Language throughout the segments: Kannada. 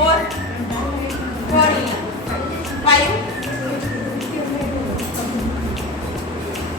4 4 5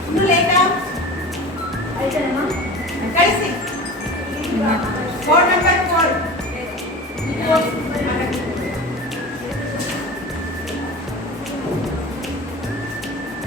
ಇನ್ನು ಲೇಟಾ ಕಳಿಸಿ 4 ನಂಬರ್ 4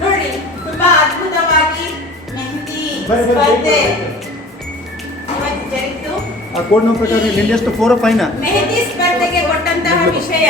ನೋಡಿ ತುಂಬಾ ಅದ್ಭುತವಾಗಿ ಮೆಹಂದಿ ಸ್ಪರ್ಧೆ ಇವತ್ತು ಜರುಗಿತು. ಆ ಕೋಡ್ ನಂಬರ್ ಪ್ರಕಾರ ನಿನ್ನೆ ಎಷ್ಟು 4 5 ನಾ ಮೆಹಂದಿ ಸ್ಪರ್ಧೆಗೆ ಕೊಟ್ಟಂತಹ ವಿಷಯ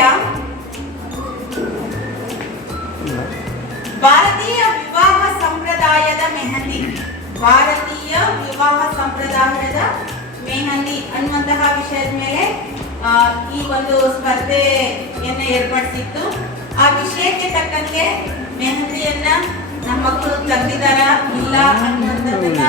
ಭಾರತೀಯ ವಿವಾಹ ಸಂಪ್ರದಾಯದ ಮೆಹಂದಿ. ಭಾರತೀಯ ವಿವಾಹ ಸಂಪ್ರದಾಯದ ಮೆಹಂದಿ ಅನ್ನುವಂತಹ ವಿಷಯದ ಮೇಲೆ ಈ ಒಂದು ಸ್ಪರ್ಧೆಯನ್ನು ಏರ್ಪಡಿಸಿತ್ತು. ಆ ವಿಷಯಕ್ಕೆ ತಕ್ಕಂತೆ ಮೆಹಂದಿಯನ್ನ ನಮ್ಮ ಮಕ್ಕಳು ತೆಗೆದಿದ್ದಾರ ಇಲ್ಲ ಅನ್ನುವಂಥದ್ದನ್ನ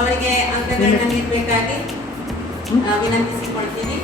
ಅವರಿಗೆ ಅಂಕಗಳನ್ನ ನೀಡಬೇಕಾಗಿ ವಿನಂತಿಸಿಕೊಳ್ತೀನಿ.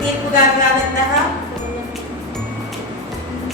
ತೀರ್ಪುಗಾರರಾದಂತಹ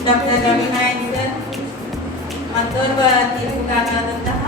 ಡಾಕ್ಟರ್ ರವಿನಾಯಕ್ ಸರ್, ಮತ್ತೋರ್ವ ತೀರ್ಪುಗಾರರಾದಂತಹ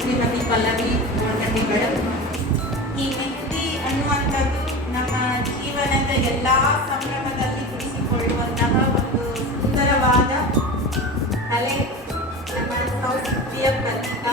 ಶ್ರೀಮತಿ ಪಲ್ಲವಿ ಗೋಲ್ಗಂಡಿ ಮೇಡಮ್. ಈ ಮೆಹಂದಿ ಅನ್ನುವಂಥದ್ದು ನಮ್ಮ ಜೀವನದ ಎಲ್ಲಾ ಸಂಭ್ರಮದಲ್ಲಿ ಗುಡಿಸಿಕೊಳ್ಳುವಂತಹ ಒಂದು ಸುಂದರವಾದ ಕಲೆ, ನಮ್ಮ ಸಂಸ್ಕೃತಿಯ ಪ್ರತೀಕ.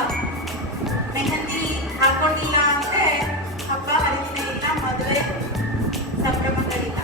ಮೆಹಂದಿ ಹಾಕೊಂಡಿಲ್ಲ ಅಂದ್ರೆ ಹಬ್ಬ ಹರಿದಿನ ಇಲ್ಲ, ಮದುವೆ ಸಂಭ್ರಮಗಳಿಲ್ಲ.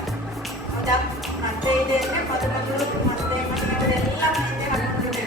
ಹೌದಾ? ಮದುವೆ ಇದೆ ಅಂದ್ರೆ ಮದುಮಗಳು ಮತ್ತೆ ಮನೆಯವರೆಲ್ಲ ಮೆಹಂದಿ ಹಾಕೊಂಡಿದ್ದೇವೆ.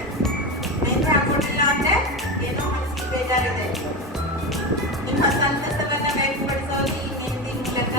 ಮೆಹಂದಿ ಹಾಕೊಂಡಿಲ್ಲ ಅಂದ್ರೆ ಏನೋ ಮನಸ್ಸಿಗೆ ಬೇಜಾರಿದೆ. ನಿಮ್ಮ ಸಂತಸವನ್ನ ವ್ಯಕ್ತಪಡಿಸೋದು ಈ ಮೆಹಂದಿ ಮೂಲಕ.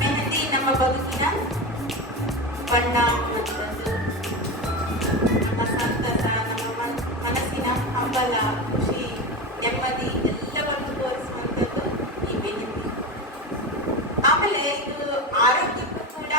ಮೆಹಂದಿ ನಮ್ಮ ಬದುಕಿನ ಬಣ್ಣ ಅನ್ನುವಂಥದ್ದು, ನಮ್ಮ ಸಂತಸ, ನಮ್ಮ ಮನಸ್ಸಿನ ಹಂಬಲ, ಖುಷಿ, ನೆಮ್ಮದಿ ಎಲ್ಲವನ್ನು ತೋರಿಸುವಂಥದ್ದು ಈ ಮೆಹಂದಿ. ಆಮೇಲೆ ಇದು ಆರೋಗ್ಯಕ್ಕೂ ಕೂಡ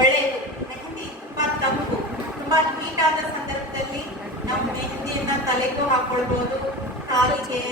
ಒಳ್ಳೆಯದು. ಮೆಹಂದಿ ತುಂಬಾ ತಂಪು, ತುಂಬಾ ಹೀಟ್ ಆದ ಸಂದರ್ಭದಲ್ಲಿ ನಾವು ಮೆಹಂದಿಯನ್ನ ತಲೆಗೂ ಹಾಕೊಳ್ಬಹುದು, ಕಾಲಿಗೆ,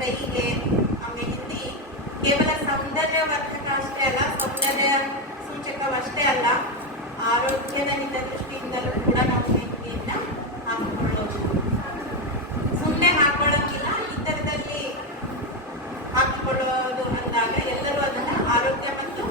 ಕೈಗೆ. ಆ ಮೆಹಂದಿ ಕೇವಲ ಸೌಂದರ್ಯವರ್ಧಕ ಅಷ್ಟೇ ಅಲ್ಲ, ಸೌಂದರ್ಯ ಸೂಚಕವಷ್ಟೇ ಅಲ್ಲ, ಆರೋಗ್ಯದ ಹಿತದೃಷ್ಟಿಯಿಂದಲೂ ಕೂಡ ನಾವು ಮೆಹಂದಿಯನ್ನ ಹಾಕಿಕೊಳ್ಳಬಹುದು. ಸುಮ್ಮನೆ ಹಾಕೊಳ್ಳೋಂಗಿಲ್ಲ, ಈ ಥರದಲ್ಲಿ ಹಾಕಿಕೊಳ್ಳೋದು ಅಂದಾಗ ಎಲ್ಲರೂ ಅದನ್ನ ಆರೋಗ್ಯ ಮತ್ತು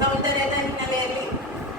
ಸೌಂದರ್ಯದ ಹಿನ್ನೆಲೆಯಲ್ಲಿ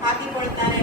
ಹಾಕಿಕೊಳ್ತಾರೆ.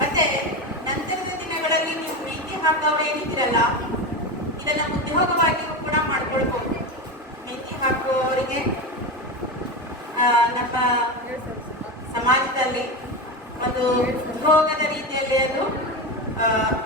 ಮತ್ತೆ ನಂತರದ ದಿನಗಳಲ್ಲಿ ನೀವು ಮೆಹಂದಿ ಹಾಕೋವೇನಿದ್ದೀರಲ್ಲ, ಇದನ್ನ ಉದ್ಯೋಗವಾಗಿಯೂ ಕೂಡ ಮಾಡ್ಕೊಳ್ಬಹುದು. ಮೆಹಂದಿ ಹಾಕುವವರಿಗೆ ನಮ್ಮ ಸಮಾಜದಲ್ಲಿ ಒಂದು ಉದ್ಯೋಗದ ರೀತಿಯಲ್ಲಿ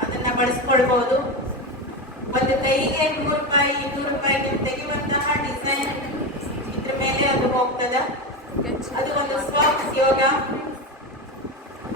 ಅದನ್ನ ಬಳಸ್ಕೊಳ್ಬಹುದು. ಒಂದು ಕೈಗೆ 100 ರೂಪಾಯಿ 200 ರೂಪಾಯಿ ನೀವು ತೆಗೆಯುವಂತಹ ಡಿಸೈನ್ ಇದ್ರ ಮೇಲೆ ಅದು ಹೋಗ್ತದೆ. ಅದು ಒಂದು ಸ್ವಉದ್ಯೋಗ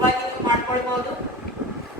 ನೀವು ಮಾಡ್ಕೊಳ್ಬಹುದು.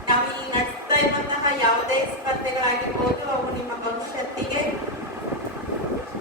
ನಾವು ಈ ನಡೆಸ್ತಾ ಇರುವಂತಹ ಯಾವುದೇ ಸ್ಪರ್ಧೆಗಳಾಗಿರ್ಬೋದು, ಅವು ನಿಮ್ಮ ಭವಿಷ್ಯತ್ತಿಗೆ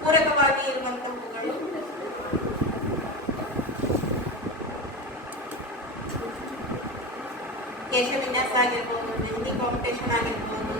ಪೂರಕವಾಗಿ ಇರುವಂತಹವುಗಳು. ಕೇಶ ವಿನ್ಯಾಸ ಆಗಿರ್ಬೋದು, ಮೆಹಂದಿ ಕಾಂಪಿಟೇಷನ್ ಆಗಿರ್ಬೋದು,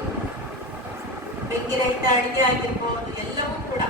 ಬೆಂಕಿ ರಹಿತ ಅಡಿಗೆ ಆಗಿರ್ಬೋದು, ಎಲ್ಲವೂ ಕೂಡ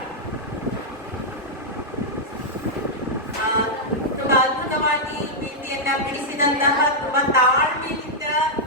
ತುಂಬಾ ಅದ್ಭುತವಾಗಿ ಮೆಹಂದಿಯನ್ನ ಬಿಡಿಸಿದಂತಹ, ತುಂಬಾ ತಾಳ್ಮೆಯಿಂದ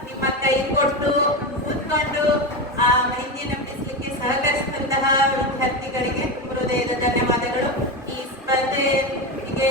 ನಿಮ್ಮ ಕೈ ಕೊಟ್ಟು ಕೂತ್ಕೊಂಡು ಆ ಮೆಹಂದಿಯನ್ನು ಬಿಡಿಸಲಿಕ್ಕೆ ಸಹಕರಿಸಿದಂತಹ ವಿದ್ಯಾರ್ಥಿಗಳಿಗೆ ಹೃದಯದ ಧನ್ಯವಾದಗಳು. ಈ ಸ್ಪರ್ಧೆಗೆ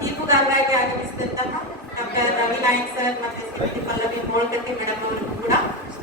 ತೀರ್ಪುಗಾರರಾಗಿ ಆಗಮಿಸಿದಂತಹ ಡಾಕ್ಟರ್ ರವಿನಾಯಕ್ ಸರ್ ಮತ್ತೆ ಶ್ರೀಮತಿ ಪಲ್ಲವಿ ಗೋಲ್ಗಂಡಿ ಮೇಡಮ್ ಅವರಿಗೂ ಕೂಡ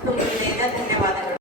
ತುಂಬ ಹೃದಯದ ಧನ್ಯವಾದಗಳು.